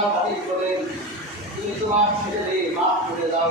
আল্লাহ হাবিব বলেন, তুমি তোমার ছেলেকে মাফ করে দাও।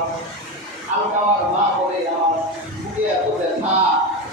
আলকামার মা বলে, আমার বুকে এত ব্যথা,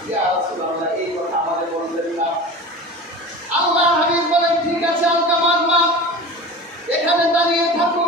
ইয়া রাসূলুল্লাহ এই কথা আমাদের বলবেন না। আল্লাহ হাবিব বলেন, ঠিক আছে আলকামার মা, এখানে দাঁড়িয়ে থাকো।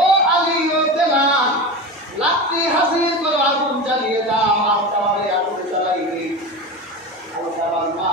ও আলী ও বেলাল, লাকড়ি হাজির করো, আগুন জ্বালিয়ে দাও। আলকামারে আগুন জ্বালাইবে। আলকামার মা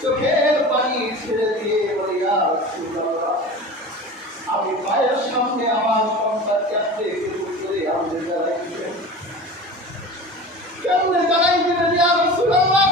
চোখের পানি ছেড়ে দিয়ে বলে, ইয়া রাসূলুল্লাহ, আমি মায়ের সামনে আমার সন্তান কাঁদতে শুরু করে আগুন জ্বালাই দিলেন। কেমনে জ্বালাই দিলেন ইয়া রাসূলুল্লাহ?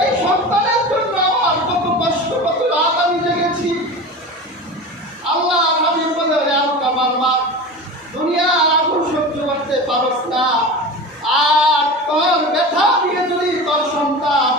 এই সন্তানের জন্য আমার কত কষ্ট, কত রাত আমি জেগেছি। আল্লাহ হাবিব বলে, আলকামার মা, দুনিয়ার আগুন সহ্য করতে পারস না, আর তোর ব্যথা দিয়ে যদি তোর সন্তান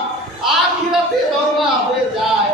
আখিরাতে দরজা হয়ে যায়,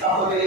তাহলে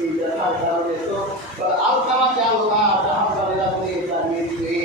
এই ব্যথার কারণে তো তোর আলকামাকে আল্লাহ জাহান্নামের আগুনে জ্বালিয়ে দিবে।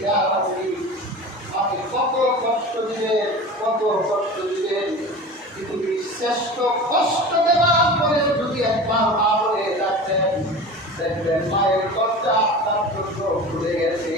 ইয়া রাসূল, আপনি কত কষ্ট দিলেন, কত কষ্ট দিলেন, পৃথিবীর শ্রেষ্ঠ কষ্ট দেওয়ার পরে যদি একবার মা বলে যাচ্ছেন, দেখবেন মায়ের কষ্টটা আপনার জন্য ভুলে গেছে।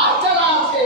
আর যারা আছে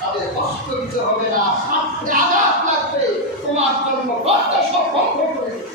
তাদের কষ্ট দিতে হবে না, সাথে আঘাত লাগবে, তোমার জন্য কষ্ট সব বন্ধ করে দেবে।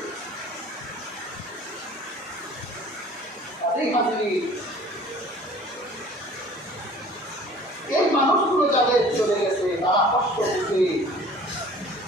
এই মানুষগুলো যাদের চলে গেছে, তারা কষ্ট বুঝে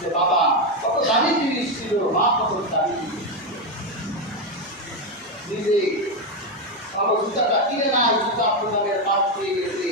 যে বাবা কত দামি জিনিস ছিল, মা কত দামি জিনিস। নিজে ভালো জুতাটা কিনে নাই, জুতা প্রদানের পাঠ দিয়ে গেছে,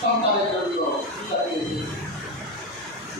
সন্তানের জন্য জুতা দিয়েছে।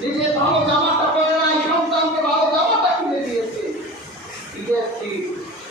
নিজে ভালো জামাটা পরে নাই, সন্তানকে ভালো জামাটা কিনে দিয়েছে। ঈদের ঠিক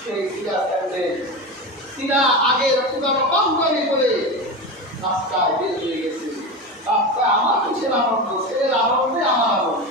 সেই ক্রীড়া স্যান্ডেল তিনা আগের পুরানো পাঞ্জাবি করে রাস্তায় বের হয়ে গেছে। রাস্তায় আমার কিসের আনন্দ, ছেলের আনন্দে আমার আনন্দ।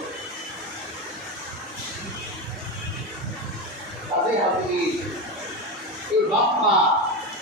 তাদের হাতে এই বাপমা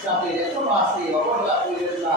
যাদের এখনো আছে, অবহেলা করিলেন না।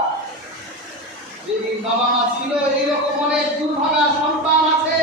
যেদিন বাবা মা ছিল, এইরকম অনেক দুর্ভাগা সন্তান আছে,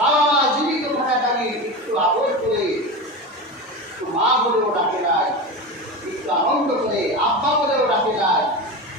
বাবা মা জীবিত থাকাকালীন একটু আদর করে, একটু মা বলেও ডাকে নাই, একটু আনন্দ করে আব্বা বলেও ডাকে নাই,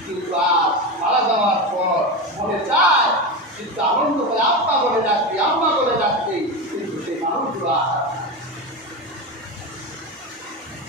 কিন্তু আজ মারা যাওয়ার পর মনে চায় কিন্তু আনন্দ করে আব্বা বলে ডাকবে, আম্মা বলে ডাকবে, কিন্তু সেই মানুষগুলো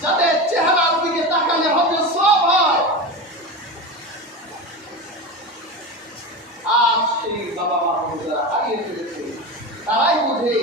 যাদের চেহারার দিকে তাকালে হবে সব হয়, আজ সেই বাবা মা যারা হারিয়ে ফেলেছে, তারাই বুঝে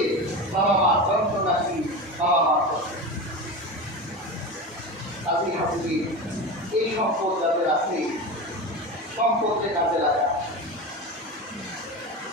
বাবা মা যন্ত্রণা কি, বাবা মা কাজী হাসি। এই সম্পদ যাদের আছে, সম্পদকে কাজে লাগা,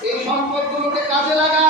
এই সম্পদগুলোকে কাজে লাগা।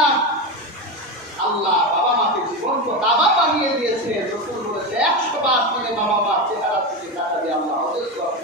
আল্লাহ বাবা মাকে জীবন্ত দাবা বানিয়ে দিয়েছে। রাসূল বলেছে 100 বার করে বাবা মার চেহারা থেকে তাকালে আল্লাহ ওদের করে।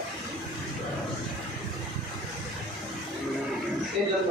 সেই জন্য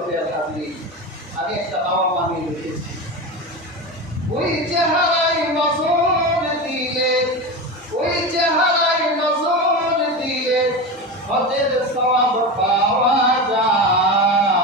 আমি একটা বাবা মা নিয়ে রেখেছি, ওই চেহারায় নজর দিলে, ওই চেহারায় নজর দিলে হজের সওয়াব পাওয়া যায়।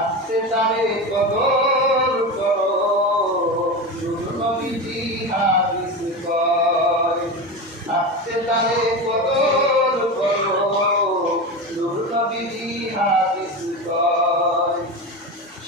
আসতে তারে কদর করো, নবীজি হাদিস কয়। আসতে তারে কদর করো, নবীজি হাদিস কয়।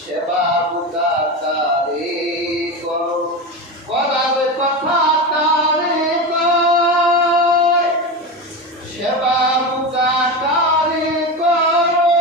সেবা বুকা তারে করো, করার কথা তারে কয়। সেবা বুকা তারে করো,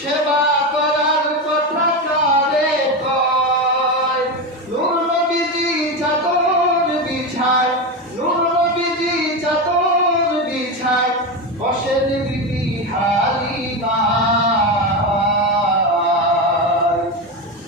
সেবা করার কথা তারে কয়। নূর নবীজি চাদর বিছায়, নূর নবীজি চাদর বিছায়, বসেন বিবি হালিমা।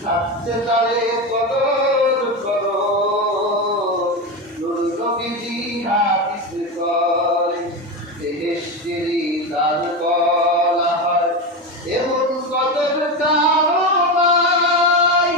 থাকতে তারে কদর করো, নূর নবীজি হাদিস কয়। বেহেশতেরই তার বলা হয়, এমন কদর কারো নাই।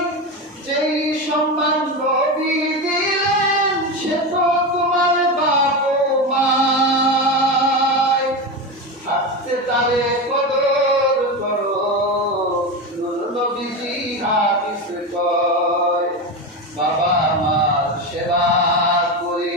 যেই সম্মান নবী দিলেন, সে তো তোমার বাপ মায়। থাকতে তারে কদর করো, নূর নবীজি হাদিস কয় বাবা আমার সেবা করি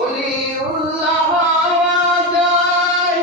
ওলিউল্লাহ হওয়া যায়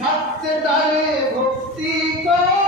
থাকতে তারে ভক্তি করো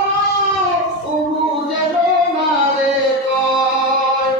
ওহু যেন মারে কয়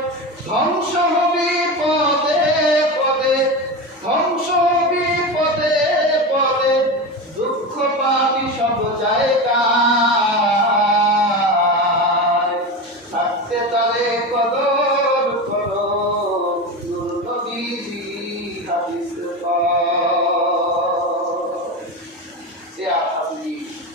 ধ্বংস হবি পদে পদে ধ্বংস হবি পদে পদে দুঃখ পাবি সব জায়গায় থাকতে তারে কদর করো নূর নবীজি হাদিস সে আপনি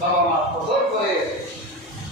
বাবা মা কদর করে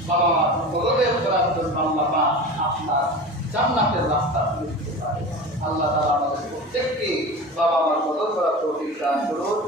বাবা মা কদরের করার জন্য আল্লাহ মা আপনার জান্নাতের রাস্তা খুলে দিতে পারে। আল্লাহ তাআলা আমাদের প্রত্যেককে বাবা মার কদর করার তৌফিক দান করুন।